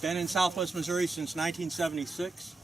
Been in Southwest Missouri since 1976.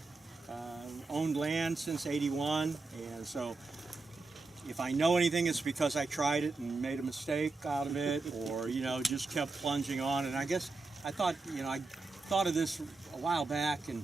Owned land since '81, and so if I know anything, it's because I tried it and made a mistake out of it, or just kept plunging on. And I guess I thought of this a while back, and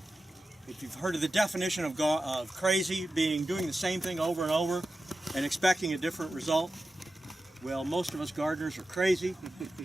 if you've heard of the definition of crazy being doing the same thing over and over and expecting a different result, well, most of us gardeners are crazy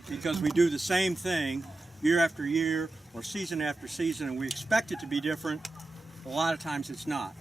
because we do the same thing year after year or season after season, and we expect it to be different. A lot of times it's not.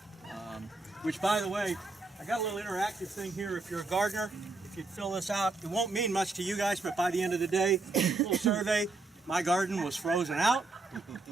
Which, by the way, I got a little interactive thing here. If you're a gardener, if you'd fill this out, it won't mean much to you guys, but by the end of the day, a little survey. My garden was frozen out.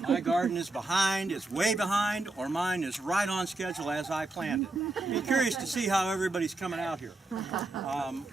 My garden is behind, it's way behind, or mine is right on schedule as I planned it. Be curious to see how everybody's coming out here.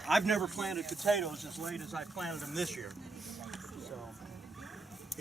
I've never planted potatoes as late as I planted them this year.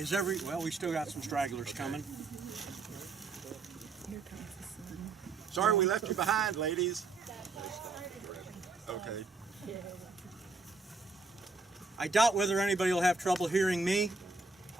So, well, we still got some stragglers coming. Sorry we left you behind, ladies. Okay. I doubt whether anybody will have trouble hearing me.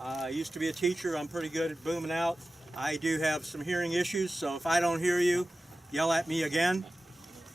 I used to be a teacher. I'm pretty good at booming out. I do have some hearing issues, so if I don't hear you, yell at me again.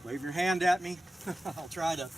Wave your hand at me. I'll try to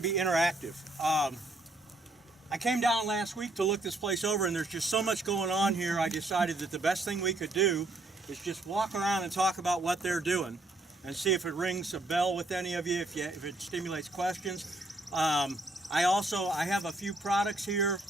be interactive. I came down last week to look this place over, and there's just so much going on here. I decided that the best thing we could do is just walk around and talk about what they're doing and see if it rings a bell with any of you, if it stimulates questions. I have a few products here.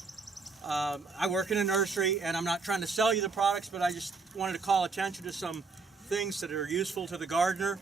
I work in a nursery, and I'm not trying to sell you the products, but I just wanted to call attention to some things that are useful to the gardener.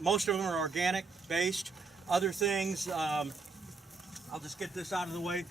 Most of them are organic based. Other things, I'll just get this out of the way.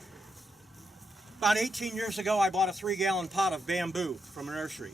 About 18 years ago, I bought a 3-gallon pot of bamboo from a nursery.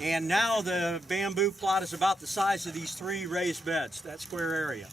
And now the bamboo plot is about the size of these 3 raised beds, that square area.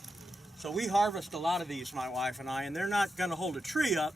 So we harvest a lot of these, my wife and I, and they're not going to hold a tree up,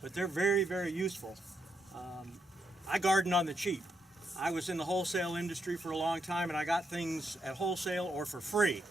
but they're very, very useful. I garden on the cheap. I was in the wholesale industry for a long time, and I got things at wholesale or for free.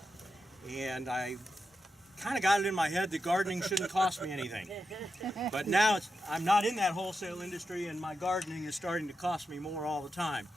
And I kind of got it in my head that gardening shouldn't cost me anything. But now I'm not in that wholesale industry, and my gardening is starting to cost me more all the time.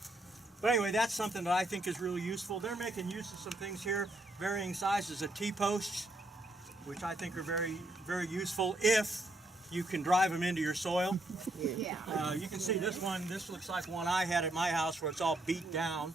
But anyway, that's something that I think is really useful. They're making use of some things here, varying sizes of T-posts, which I think are very, very useful if you can drive them into your soil. Yeah. You can see this one. This looks like one I had at my house where it's all beat down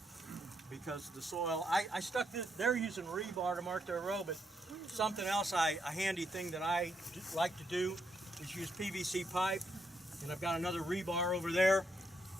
because of the soil. I stuck this. They're using rebar to mark their row, but something else, a handy thing that I like to do is use PVC pipe, and I've got another rebar over there,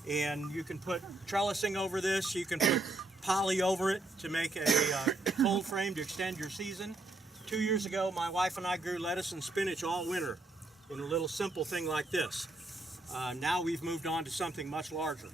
and you can put trellising over this. You can put poly over it to make a cold frame to extend your season. 2 years ago, my wife and I grew lettuce and spinach all winter in a little simple thing like this. Now we've moved on to something much larger.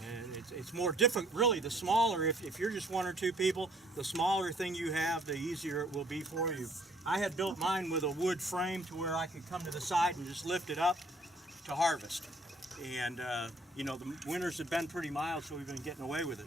And it's more difficult, really. The smaller, if you're just 1 or 2 people, the smaller thing you have, the easier it will be for you. I had built mine with a wood frame to where I could come to the side and just lift it up to harvest. And, the winters have been pretty mild, so we've been getting away with it.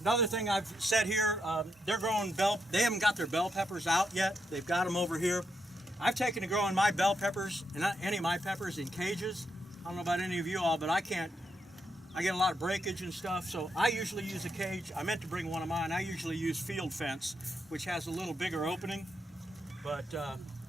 Another thing I've said here, they're growing they haven't got their bell peppers out yet. They've got them over here. I've taken to growing my bell peppers, and not any of my peppers, in cages. I don't know about any of you all, but I get a lot of breakage and stuff, so I usually use a cage. I meant to bring one of mine. I usually use field fence, which has a little bigger opening, but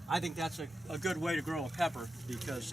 I think that's a good way to grow a pepper because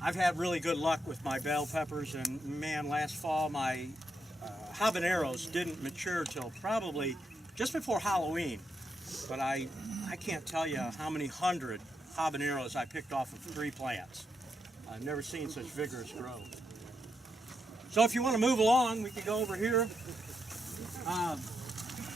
I've had really good luck with my bell peppers, and man, last fall my habaneros didn't mature till probably just before Halloween, but I can't tell you how many 100 habaneros I picked off of 3 plants. I've never seen such vigorous growth. So if you want to move along, we can go over here.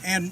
And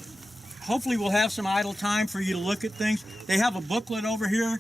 hopefully we'll have some idle time for you to look at things. They have a booklet over here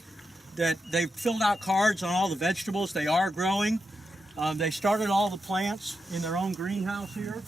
that they've filled out cards on all the vegetables they are growing. They started all the plants in their own greenhouse here.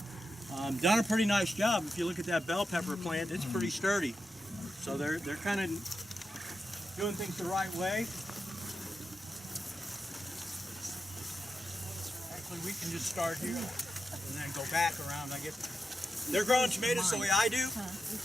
Done a pretty nice job. If you look at that bell pepper plant, it's pretty sturdy. So they're kind of doing things the right way. We can just start here and then go back around. They're growing tomatoes the way I do,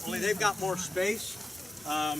only they've got more space. A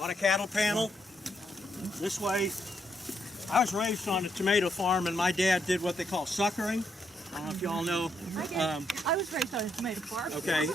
lot of cattle panel. this way. I was raised on a tomato farm, and my dad did what they call suckering. I don't know if you all know. I was raised on a tomato farm. Okay.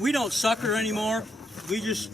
We don't sucker anymore. We just,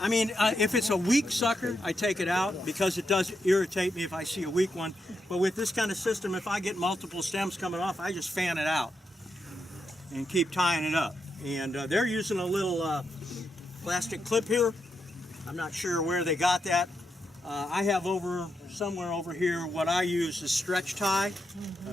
I mean, if it's a weak sucker, I take it out because it does irritate me if I see a weak one. But with this kind of system, if I get multiple stems coming off, I just fan it out and keep tying it up. And they're using a little plastic clip here. I'm not sure where they got that. I have somewhere over here what I use is stretch tie,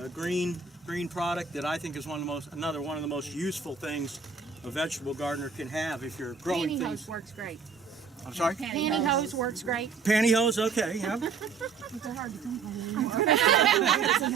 a green product that I think is another one of the most useful things a vegetable gardener can have if you're growing things. Pantyhose works great. I'm sorry? Pantyhose works great. Pantyhose, okay, yeah.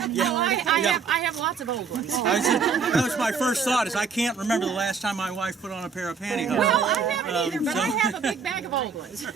No, I have lots of old ones. That was my first thought, is I can't remember the last time my wife put on a pair of pantyhose. Well, I haven't either, but I have a big bag of old ones.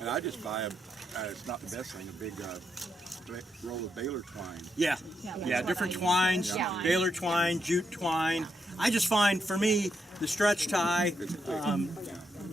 And I just buy it's not the best thing, a big roll of baler twine. Yeah, different twines, baler twine, jute twine. I just find, for me, the stretch tie,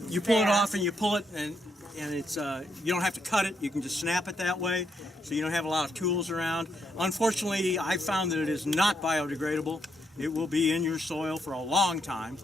you pull it off and you pull it, and it's you don't have to cut it. You can just snap it that way, so you don't have a lot of tools around. Unfortunately, I found that it is not biodegradable. It will be in your soil for a long time.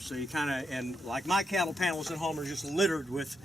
So you kind of, and like my cattle panels at home are just littered with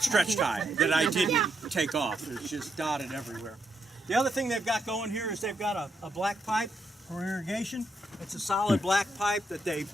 stretch tie that I didn't take off. It's just dotted everywhere. The other thing they've got going here is they've got a black pipe for irrigation. It's a solid black pipe that they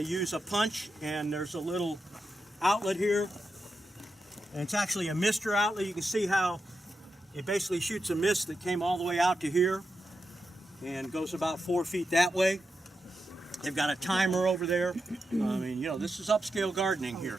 use a punch, and there's a little outlet here. And it's actually a mister outlet. You can see how it basically shoots a mist that came all the way out to here and goes about 4 feet that way. They've got a timer over there. I mean, you know, this is upscale gardening here.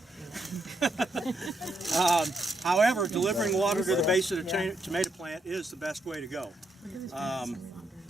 However, delivering water to the base of the tomato plant is the best way to go.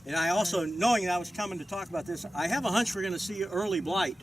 And I also, knowing that I was coming to talk about this, I have a hunch we're going to see early blight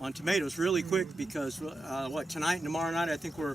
on tomatoes really quick because, tonight and tomorrow night, I think we're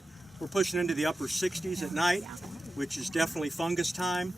pushing into the upper 60s at night, which is definitely fungus time.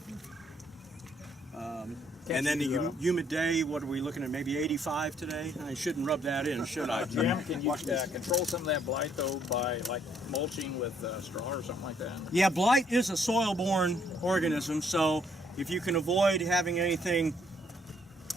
And then the humid day, what are we looking at, maybe 85 today? I shouldn't rub that in, should I? Jim, can you control some of that blight, though, by like mulching with straw or something like that? Yeah, blight is a soil-borne organism, so if you can avoid having anything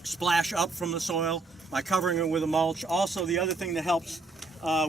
splash up from the soil by covering it with a mulch. Also, the other thing that helps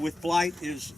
with blight is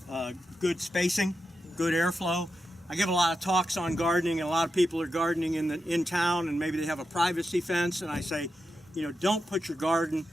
good spacing, good airflow. I give a lot of talks on gardening, and a lot of people are gardening in town, and maybe they have a privacy fence, and I say, you know, don't put your garden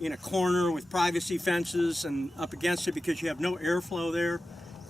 in a corner with privacy fences and up against it because you have no airflow there.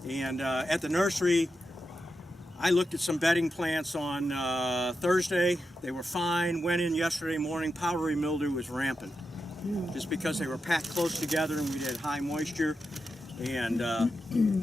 And at the nursery, I looked at some bedding plants on Thursday. They were fine. Went in yesterday morning. Powdery mildew was rampant, just because they were packed close together and we had high moisture. And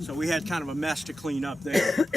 so we had kind of a mess to clean up there.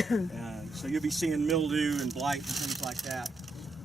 So you'll be seeing mildew and blight and things like that.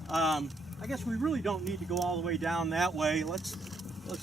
I guess we really don't need to go all the way down that way. Let's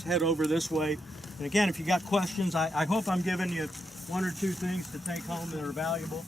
head over this way. And again, if you got questions, I hope I'm giving you one or two things to take home that are valuable.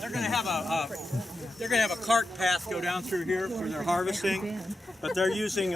They're going to have a cart path go down through here for their harvesting, but they're using.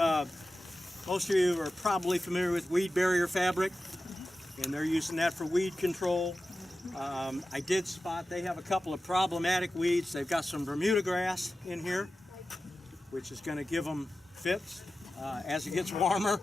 Most of you are probably familiar with weed barrier fabric, and they're using that for weed control. I did spot they have a couple of problematic weeds. They've got some Bermuda grass in here, which is going to give them fits as it gets warmer,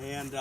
and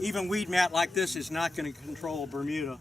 even weed mat like this is not going to control Bermuda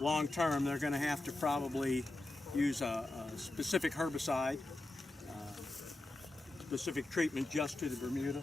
long term. They're going to have to probably use a specific herbicide, specific treatment just to the Bermuda.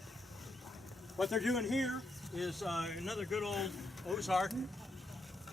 What they're doing here is another good old Ozark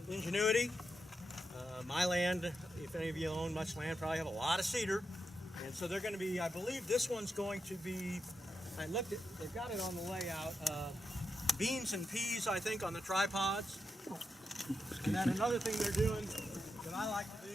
ingenuity. My land, if any of you own much land, probably have a lot of cedar. And so they're going to be, I believe this one's going to be, I looked at, they've got it on the layout, beans and peas, I think, on the tripods. And then another thing they're doing that I like to do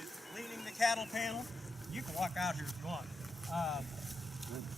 is leaning the cattle panel. You can walk out here if you want.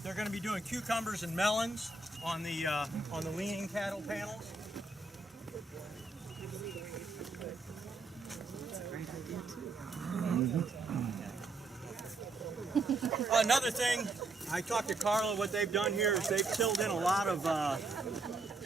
They're going to be doing cucumbers and melons on the leaning cattle panels. Another thing, I talked to Carla. What they've done here is they've tilled in a lot of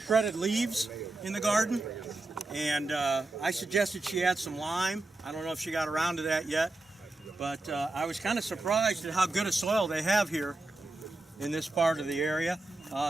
shredded leaves in the garden, and I suggested she add some lime. I don't know if she got around to that yet, but I was kind of surprised at how good a soil they have here in this part of the area.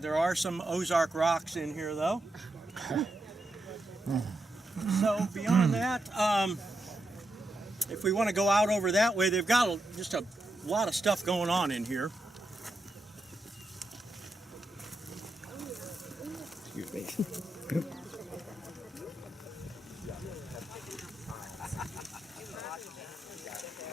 There are some Ozark rocks in here, though. So beyond that, if we want to go out over that way, they've got just a lot of stuff going on in here.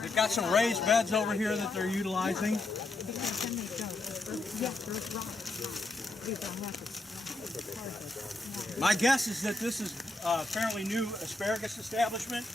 They've got some raised beds over here that they're utilizing. My guess is that this is a fairly new asparagus establishment,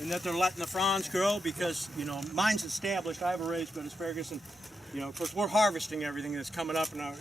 and that they're letting the fronds grow because, you know, mine's established. I have a raised bed asparagus, and, you know, of course, we're harvesting everything that's coming up, and I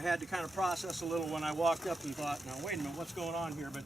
had to kind of process a little when I walked up and thought, now, wait a minute, what's going on here? But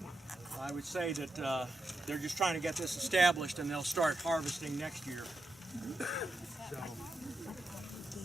I would say that they're just trying to get this established, and they'll start harvesting next year. So,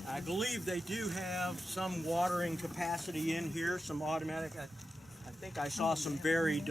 I believe they do have some watering capacity in here, some automatic. I think I saw some buried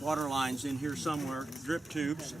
water lines in here somewhere, drip tubes.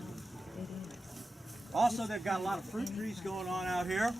Also, they've got a lot of fruit trees going on out here.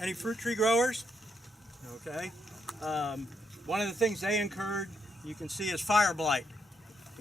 Any fruit tree growers? Okay. One of the things they incurred, you can see, is fire blight.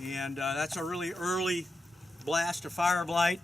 And that's a really early blast of fire blight.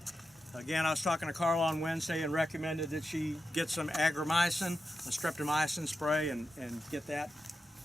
Again, I was talking to Carla on Wednesday and recommended that she get some agromycin, a streptomycin spray, and get that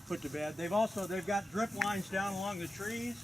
put to bed. They've got drip lines down along the trees.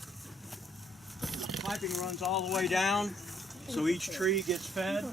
Piping runs all the way down, so each tree gets fed,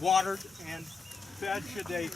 watered, and fed should they.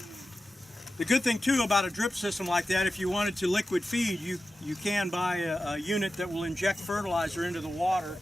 The good thing too about a drip system like that, if you wanted to liquid feed, you can buy a unit that will inject fertilizer into the water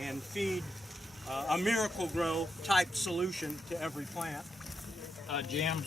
and feed a Miracle-Gro type solution to every plant. Jim,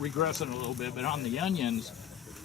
regressing a little bit, but on the onions,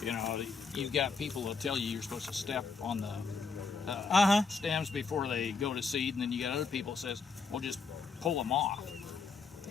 you know, you've got people that tell you you're supposed to step on the stems before they go to seed, and then you got other people that says, well, just pull them off.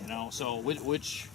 You know, so which?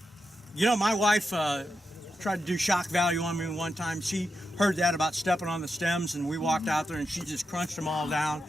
You know, my wife tried to do shock value on me one time. She heard that about stepping on the stems, and we walked out there, and she just crunched them all down.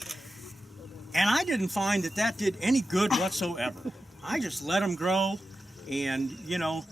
And I didn't find that did any good whatsoever. I just let them grow, and, you know,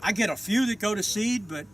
I get a few that go to seed, but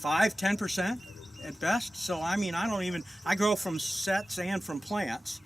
5–10% at best. So, I mean, I grow from sets and from plants.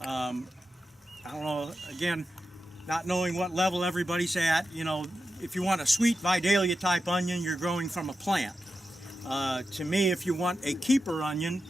I don't know, again, not knowing what level everybody's at, you know, if you want a sweet Vidalia type onion, you're growing from a plant. To me, if you want a keeper onion,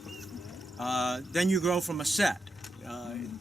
then you grow from a set.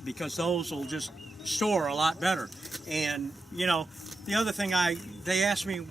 Because those will just store a lot better. And, you know, the other thing they asked me, you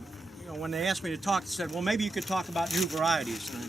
know, when they asked me to talk, they said, well, maybe you could talk about new varieties. And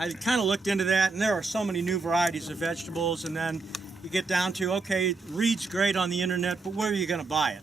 I kind of looked into that, and there are so many new varieties of vegetables, and then you get down to, okay, read's great on the internet, but where are you going to buy it?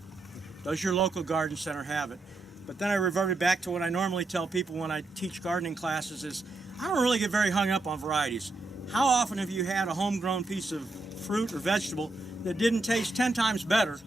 Does your local garden center have it? But then I reverted back to what I normally tell people when I teach gardening classes is, I don't really get very hung up on varieties. How often have you had a homegrown piece of fruit or vegetable that didn't taste 10 times better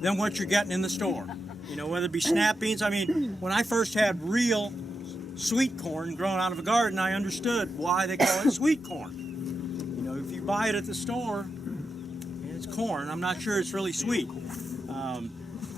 than what you're getting in the store? You know, whether it be snap beans. I mean, when I first had real sweet corn grown out of a garden, I understood why they call it sweet corn. You know, if you buy it at the store, it's corn. I'm not sure it's really sweet.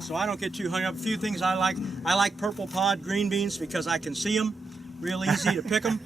So I don't get too hung up. A few things I like purple pod green beans because I can see them real easy to pick them.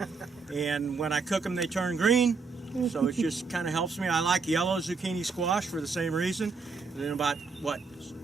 And when I cook them, they turn green. So it just kind of helps me. I like yellow zucchini squash for the same reason. And in about,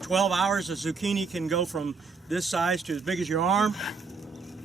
12 hours, a zucchini can go from this size to as big as your arm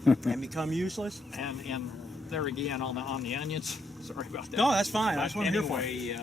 and become useless. And there again, on the onions, sorry about that. No, that's fine. I just want to hear from you.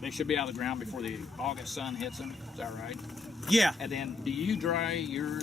They should be out of the ground before the August sun hits them. Is that right? Yeah. And then, do you dry your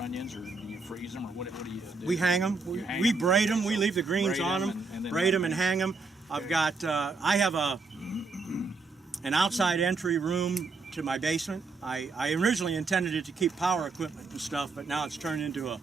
onions, or do you freeze them, or what do you do? We hang them. We braid them. We leave the greens on them, braid them and hang them. I've got, I have an outside entry room to my basement. I originally intended it to keep power equipment and stuff, but now it's turned into a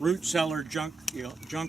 root cellar junk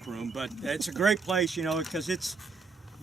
room. But it's a great place, you know, because it's,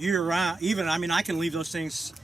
year round. Even, I mean, I can leave those things.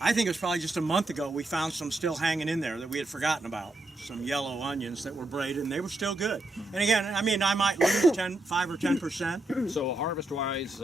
I think it was probably just a month ago we found some still hanging in there that we had forgotten about. Some yellow onions that were braided, and they were still good. And again, I mean, I might lose 5 or 10%. So harvest-wise,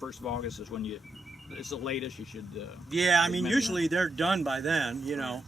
1st of August is when it's the latest you should. Yeah, I mean, usually they're done by then, you know.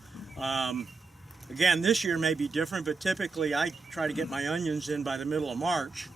Again, this year may be different, but typically I try to get my onions in by the middle of March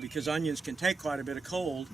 because onions can take quite a bit of cold.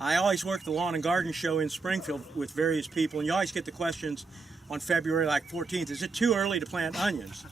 I always work the lawn and garden show in Springfield with various people, and you always get the questions on February like 14th, is it too early to plant onions?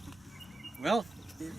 Well,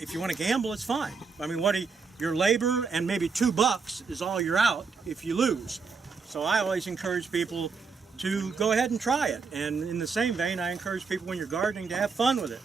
if you want to gamble, it's fine. I mean, your labor and maybe $2 is all you're out if you lose. So I always encourage people to go ahead and try it. And in the same vein, I encourage people when you're gardening to have fun with it.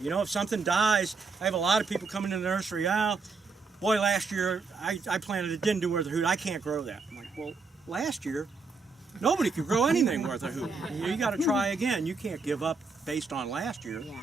You know, if something dies, I have a lot of people coming in the nursery, boy, last year I planted it, didn't do worth a hoot, I can't grow that. I'm like, well, last year, nobody could grow anything worth a hoot. You got to try again. You can't give up based on last year. Yeah.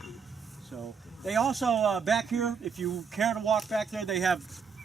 So they also, back here, if you care to walk back there, they have,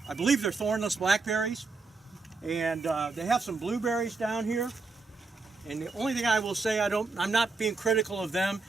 I believe they're thornless blackberries. And they have some blueberries down here. And the only thing I will say, I'm not being critical of them,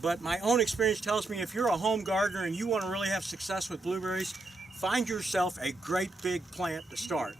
but my own experience tells me if you're a home gardener and you want to really have success with blueberries, find yourself a great big plant to start.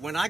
When I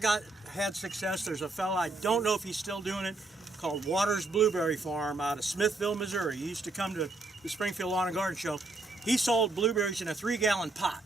had success, there's a fellow, I don't know if he's still doing it, called Waters Blueberry Farm out of Smithville, Missouri. He used to come to the Springfield Lawn and Garden Show. He sold blueberries in a 3-gallon pot.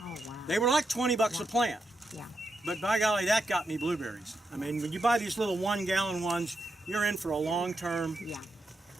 Oh, wow. They were like 20 bucks a plant. Yeah. But by golly, that got me blueberries. I mean, when you buy these little 1-gallon ones, you're in for a long-term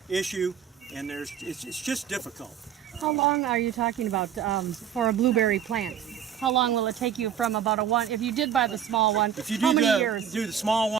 issue, and it's just difficult. How long are you talking about for a blueberry plant? How long will it take you from about if you did buy the small one, if you how many years? do the small one,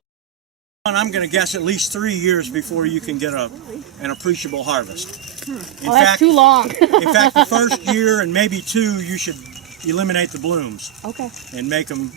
I'm going to guess at least 3 years before you can get an appreciable harvest. That's too long. In fact, the first year and maybe 2, you should eliminate the blooms. Okay. And make them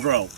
grow.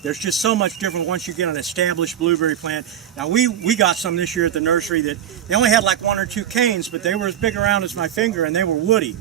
There's just so much different once you get an established blueberry plant. Now we got some this year at the nursery that they only had like 1 or 2 canes, but they were as big around as my finger and they were woody.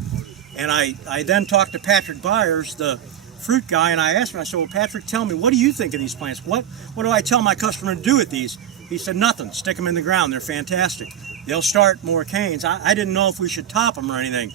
And I then talked to Patrick Byers, the fruit guy, and I asked him, I said, well, Patrick, tell me, what do you think of these plants? What do I tell my customer to do with these? He said, nothing. Stick them in the ground. They're fantastic. They'll start more canes. I didn't know if we should top them or anything.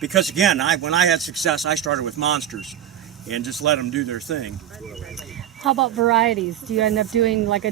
Because again, when I had success, I started with monsters and just let them do their thing. How about varieties? Do you end up doing like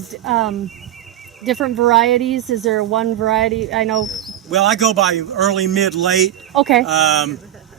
different varieties? Is there one variety? I know. Well, I go by early, mid, late. Okay.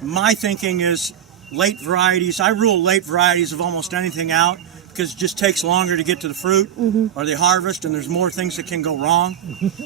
My thinking is late varieties. I rule late varieties of almost anything out because it just takes longer to get to the fruit or the harvest, and there's more things that can go wrong.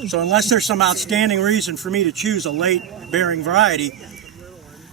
So unless there's some outstanding reason for me to choose a late bearing variety,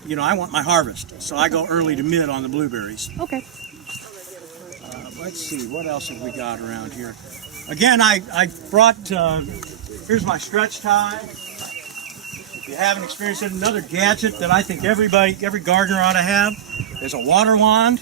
you know, I want my harvest. So I go early to mid on the blueberries. Okay. Let's see, what else have we got around here? Again, I brought, here's my stretch tie. If you haven't experienced it, another gadget that I think every gardener ought to have is a water wand.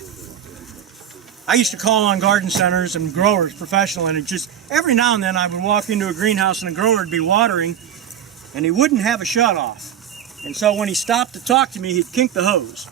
I used to call on garden centers and growers, professional, and it just, every now and then I would walk into a greenhouse and a grower would be watering and he wouldn't have a shut off. And so when he stopped to talk to me, he'd kink the hose,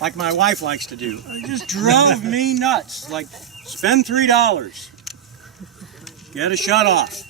like my wife likes to do. It just drove me nuts. Like, spend $3, get a shut off,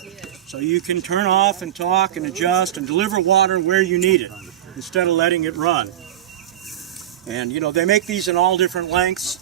so you can turn off and talk and adjust and deliver water where you need it, instead of letting it run. And you know, they make these in all different lengths,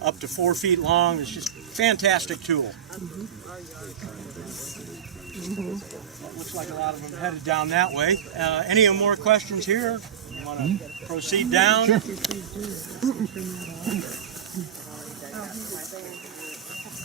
up to 4 feet long. It's just a fantastic tool. Looks like a lot of them headed down that way. Any more questions here? You want to proceed down? Sure.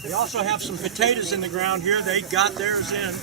We also have some potatoes in the ground here. They got theirs in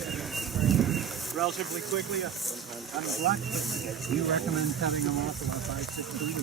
relatively quickly. Do you recommend cutting them off about 5-6 feet?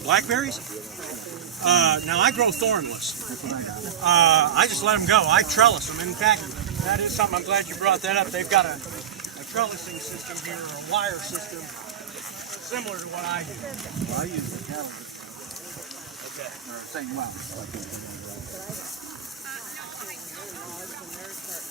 Or Blackberries? Now I grow thornless. that's what I got. I just let them go. I trellis them. In fact, that is something, I'm glad you brought that up. They've got a trellising system here, or a wire system, similar to what I do. Well, I use the cattle. Okay. Or same well.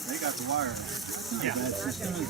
They got the wire. Yeah. That system is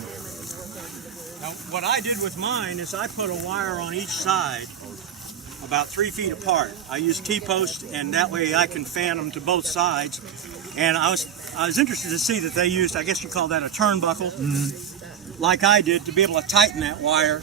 Now, what I did with mine is I put a wire on each side, about 3 feet apart. I use T-post, and that way I can fan them to both sides. And I was interested to see that they used, I guess you call that a turnbuckle, like I did, to be able to tighten that wire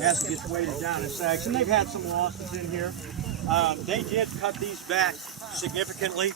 as it gets weighted down in sags. And they've had some losses in here. They did cut these back significantly.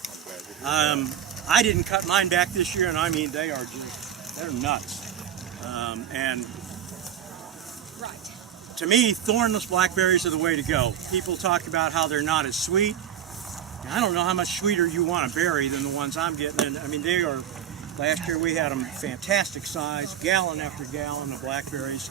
I didn't cut mine back this year, and I mean, they're nuts. And to me, thornless blackberries are the way to go. People talk about how they're not as sweet. I don't know how much sweeter you want a berry than the ones I'm getting. And I mean, they are, last year we had them fantastic size, gallon after gallon of blackberries.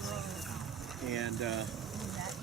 And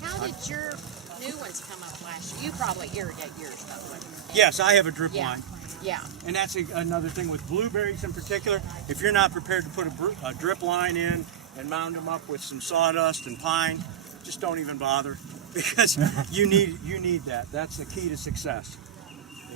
How did your new ones come up last year? You probably irrigate yours, by the way. yes, I have a drip Yeah. line. Yeah. And that's another thing with blueberries in particular. If you're not prepared to put a drip line in and mound them up with some sawdust and pine, just don't even bother, because you need that. That's the key to success.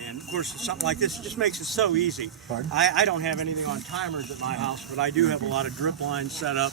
And of course, something like this just makes it so easy. I don't have anything on timers at my house, but I do have a lot of drip lines set up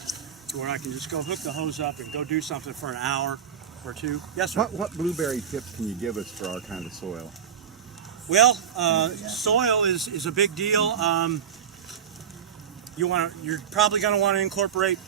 to where I can just go hook the hose up and go do something for an hour or two. Yes, sir. What blueberry tips can you give us for our kind of soil? Well, soil is a big deal. You're probably going to want to incorporate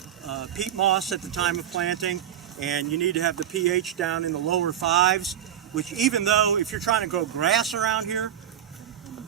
peat moss at the time of planting, and you need to have the pH down in the lower 5s, which, even though if you're trying to grow grass around here,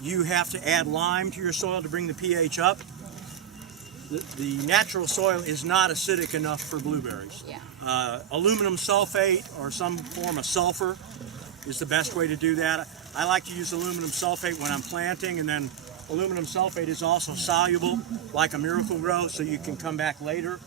you have to add lime to your soil to bring the pH up. The natural soil is not acidic enough for blueberries. Yeah. Aluminum sulfate or some form of sulfur is the best way to do that. I like to use aluminum sulfate when I'm planting, and then aluminum sulfate is also soluble like a Miracle-Gro, so you can come back later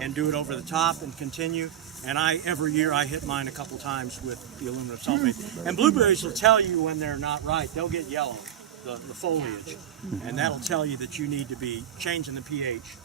and do it over the top and continue. And every year I hit mine a couple times with the aluminum sulfate. And blueberries will tell you when they're not right. They'll get yellow, the foliage, and that'll tell you that you need to be changing the pH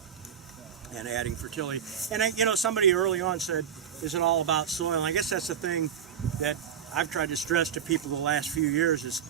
and adding fertility. And somebody early on said, is it all about soil? And I guess that's the thing that I've tried to stress to people the last few years is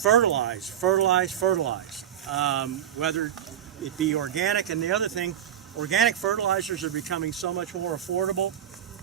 fertilize. Whether it be organic, and the other thing, organic fertilizers are becoming so much more affordable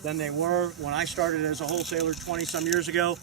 than they were when I started as a wholesaler 20-some years ago.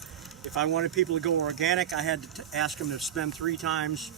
If I wanted people to go organic, I had to ask them to spend 4 times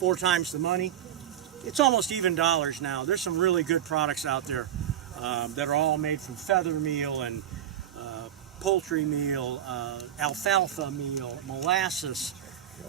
the money. It's almost even dollars now. There's some really good products out there that are all made from feather meal and poultry meal, alfalfa meal, molasses,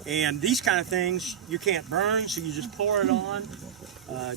and these kind of things you can't burn, so you just pour it on,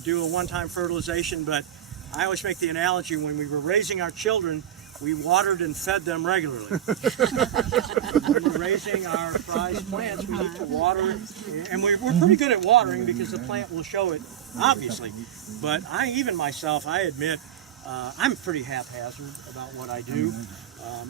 do a one-time fertilization. But I always make the analogy, when we were raising our children, we watered and fed them regularly. When we're raising our prized plants, we look to water, and we're pretty good at watering because the plant will show it, obviously. But I admit, I'm pretty haphazard about what I do.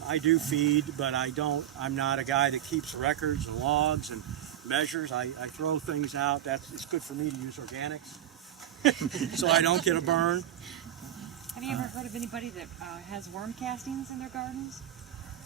I do feed, but I'm not a guy that keeps records and logs and measures. I throw things out. It's good for me to use organics, so I don't get a burn. Have you ever heard of anybody that has worm castings in their gardens?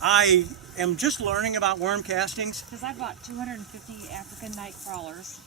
I am just learning about worm castings. Because I bought 250 African night crawlers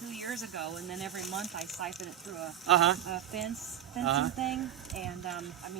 2 years ago, and then every month I siphon it through a fencing thing, and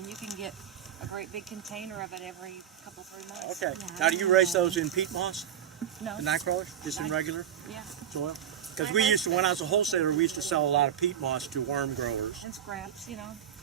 you can get a great big container of it every couple, 3 months. Okay. Yeah, Now, do you raise those in peat moss? No. The night crawlers? Just in regular Yeah. soil? Because when I was a wholesaler, we used to sell a lot of peat moss to worm growers. And scraps,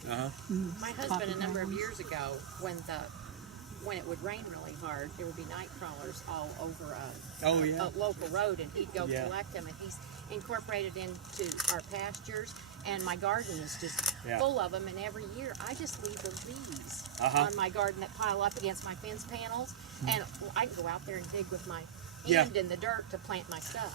My husband, a number of years ago, when it would rain really hard, there would be night crawlers all over a local road, and he'd go collect them, and he's incorporated into our pastures, and my garden is just full of them. And every year I just leave the leaves on my garden that pile up against my fence panels, and I can go out there and dig with my hand in the dirt to plant my stuff.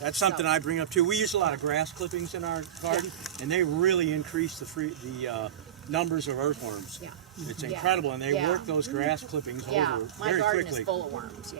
That's something I bring up too. We use a lot of grass clippings in our garden, and they really increase the numbers of earthworms. Yeah. It's incredible, and they work those grass clippings over my very garden quickly. is full of worms.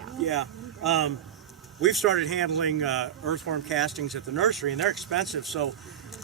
We've started handling earthworm castings at the nursery, and they're expensive, so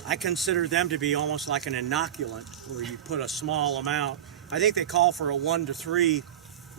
I consider them to be almost like an inoculant, where you put a small amount. I think they call for a 1-to-3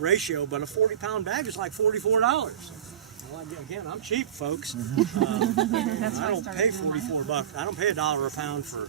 ratio, but a 40-pound bag is like $44. Well, again, I'm cheap, folks. I don't pay $44. I don't pay $1 a pound for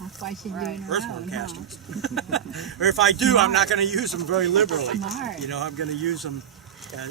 That's why she's doing her earthworm own, castings. Or if I do, I'm not going to use them very liberally. Smart. You know, I'm going to use them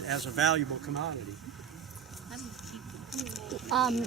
as a valuable commodity.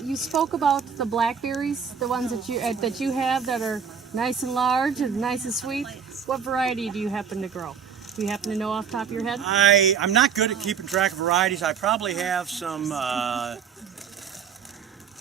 You spoke about the blackberries, the ones that you have that are nice and large and nice and sweet. What variety do you happen to grow? Do you happen to know off the top of your head? I'm not good at keeping track of varieties. I probably have some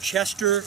Chester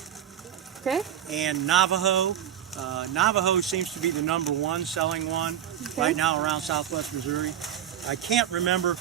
Okay. and Navajo. Navajo seems to be the #1 selling one right now around Southwest Missouri. I can't remember.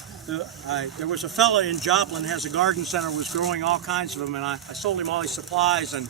There was a fella in Joplin has a garden center, was growing all kinds of them, and I sold him all his supplies, and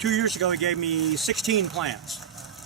2 years ago he gave me 16 plants.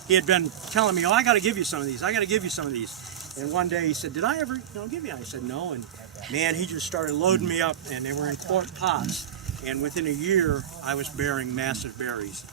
He had been telling me, oh, I got to give you some of these, I got to give you some of these. And one day he said, did I ever give you? I said, no, and man, he just started loading me up, and they were in quart pots, and within a year I was bearing massive berries.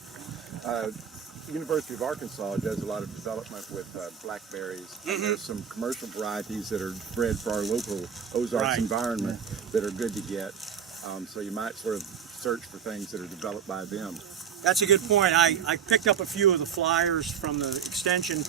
University of Arkansas does a lot of development with blackberries. And there's some commercial varieties that are bred for our local Ozarks environment that are good to get. So you might sort of search for things that are developed by them. That's a good point. I picked up a few of the flyers from the extension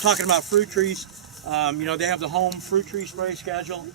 talking about fruit trees. You know, they have the home fruit tree spray schedule.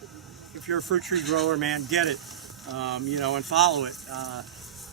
If you're a fruit tree grower, man, get it, you know, and follow it.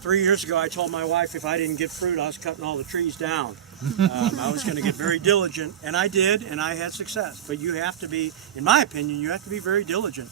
3 years ago, I told my wife if I didn't get fruit, I was cutting all the trees down. I was going to get very diligent, and I did, and I had success. But you have to be, in my opinion, you have to be very diligent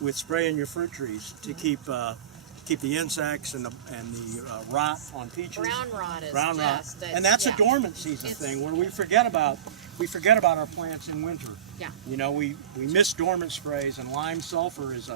with spraying your fruit trees to keep the insects and the rot on peaches. Brown rot is just, and that's a dormant season thing where we forget about our plants in winter. Yeah. You know, we miss dormant sprays, and lime sulfur is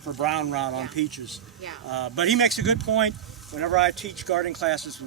for brown rot on peaches. Yeah. But he makes a good point. Whenever I teach gardening classes,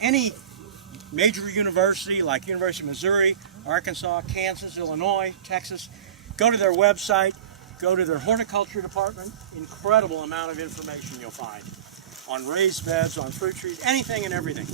any major university like University of Missouri, Arkansas, Kansas, Illinois, Texas, go to their website, go to their horticulture department. Incredible amount of information you'll find on raised beds, on fruit trees, anything and everything.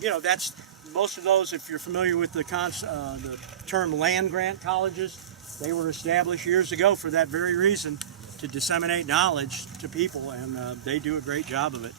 You know, that's most of those. If you're familiar with the term land grant colleges, they were established years ago for that very reason, to disseminate knowledge to people, and they do a great job of it.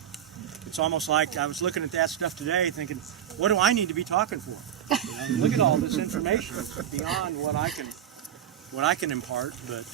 It's almost like I was looking at that stuff today thinking, what do I need to be talking for? You know, look at all this information beyond what I can impart. But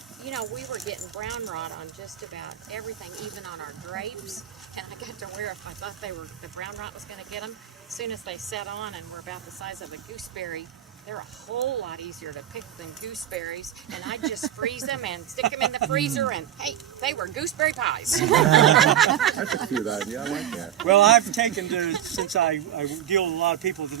you know, we were getting brown rot on just about everything, even on our grapes, and I got to where if I thought the brown rot was going to get them, as soon as they set on and were about the size of a gooseberry, they're a whole lot easier to pick than gooseberries, and I just freeze them and stick them in the freezer, and hey, they were gooseberry pies. That's a cute idea. I like that. well, I've taken since I deal with a lot of people at the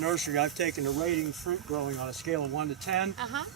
nursery, I've taken to rating fruit growing on a scale of 1 to 10.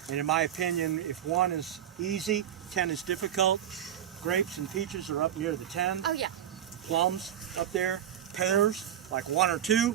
And in my opinion, if 1 is easy, 10 is difficult. Grapes and peaches are up near the 10. Oh yeah. Plums up there. Pears, like 1 or 2.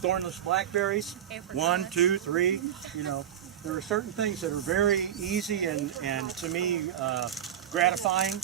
Thornless blackberries, 1, 2, 3. You know, there are certain things that are very easy and to me gratifying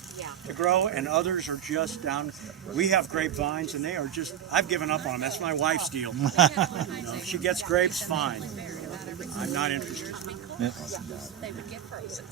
to grow, and others are just down. We have grapevines, and they are just, I've given up on them. That's my wife's deal. You know, if she gets grapes, fine. I'm not interested. They would get frozen.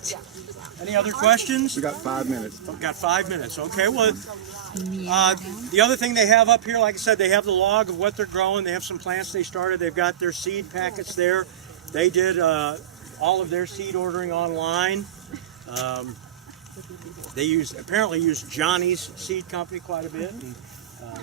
Any other questions? We got 5 minutes. Got 5 minutes. Okay, well, the other thing they have up here, like I said, they have the log of what they're growing. They have some plants they started. They've got their seed packets there. They did all of their seed ordering online. They apparently use Johnny's Seed Company quite a bit. And,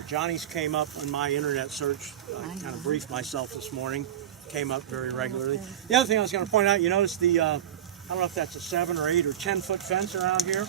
Johnny's came up on my internet search. I kind of briefed myself this morning. Came up very regularly. The other thing I was going to point out, you notice the, I don't know if that's a 7 or 8 or 10 foot fence around here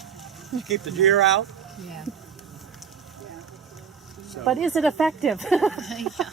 to keep the deer out. Yeah. So. But is it effective?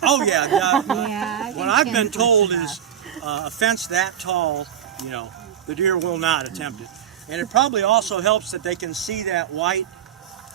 Oh yeah. Yeah, What I've been told is a fence that tall, you know, the deer will not attempt it. And it probably also helps that they can see that white.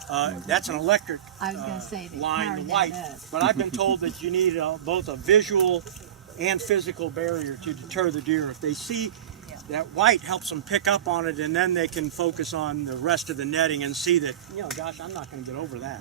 That's an electric I was gonna say they line, power the that white. up. But I've been told that you need both a visual and physical barrier to deter the deer. If they see that white, helps them pick up on it, and then they can focus on the rest of the netting and see that, you know, gosh, I'm not going to get over that.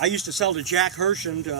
I used to sell to Jack Hershend, one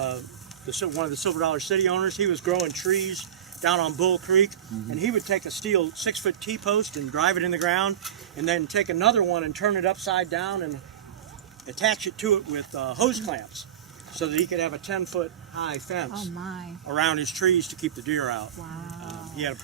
of the Silver Dollar City owners. He was growing trees down on Bull Creek, and he would take a steel 6-foot T-post and drive it in the ground, and then take another one and turn it upside down and attach it to it with hose clamps. so that he could have a 10-foot high fence Oh my. around his trees to keep the deer out. Wow. He had,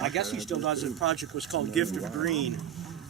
I guess he still does it. The project was called Gift of Green,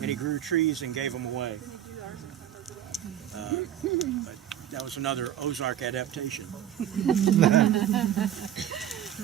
and he grew trees and gave them away. But that was another Ozark adaptation.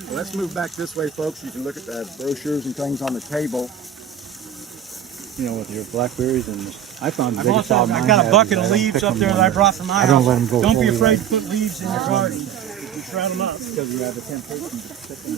Well, let's move back this way, folks. You can look at the brochures and things on the table. You know, with your blackberries, and I found the I've biggest also problem got I a bucket have of is I don't leaves pick up them there that when I brought from my I don't house. let them go Don't be fully afraid ripe. to put leaves in your garden. You shred them up. Because you have a temptation to pick them.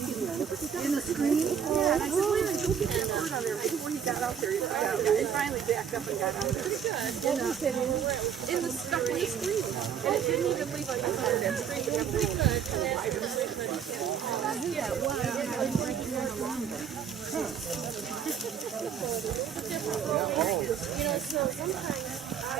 I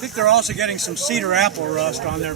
think they're also getting some cedar apple rust on their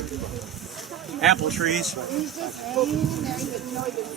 apple trees.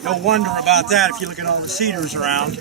No wonder about that if you look at all the cedars around.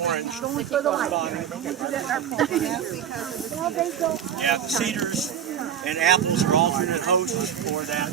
Orange. Yeah, the cedars and apples are alternate hosts for that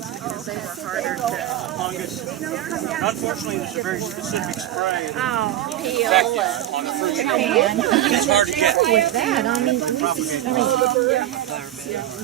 fungus. Unfortunately, there's a very specific spray effective on the fruit. It's hard to get. With that, I mean,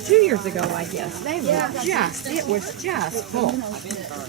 2 years ago, I guess, they were just, it was just full.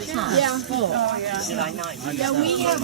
Yeah. Full. Yeah, we have.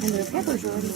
And their peppers are already on.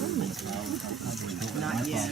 Not yet.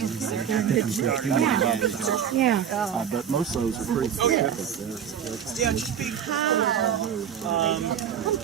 Yeah. But most of those are pretty specific. Yeah, just be you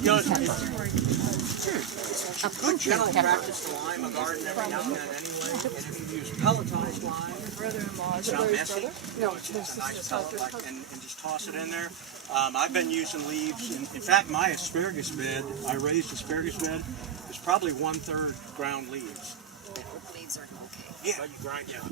know, it's a good general practice to lime a garden every now and then anyway. And if you use pelletized lime, it's not messy. No, it's just a nice pellet and just toss it in there. I've been using leaves. In fact, my asparagus bed, I raised asparagus bed, is probably 1/3 ground leaves. Leaves are okay. Yeah, you grind, yeah. I'm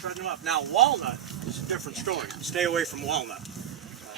shredding them up. Now, walnut is a different story. Stay away from walnut.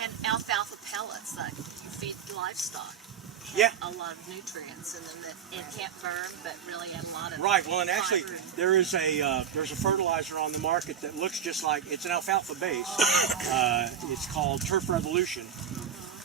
And alfalfa pellets that you feed livestock. Yeah. A lot of nutrients in them that it can't burn, but really add a lot of Right. Well, and actually, fiber. there's a fertilizer on the market that looks just like, it's an alfalfa base. It's called Turf Revolution,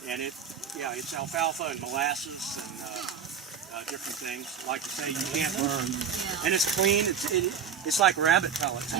and it's alfalfa and molasses and different things. Like I say, you can't burn, and it's clean. It's like rabbit pellets.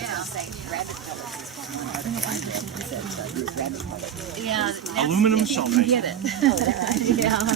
Yeah, Aluminum sulfate. Get it. Yeah.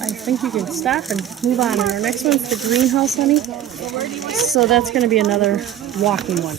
I think you can stop and move on. And our next one's the greenhouse, honey. So that's going to be another walking one.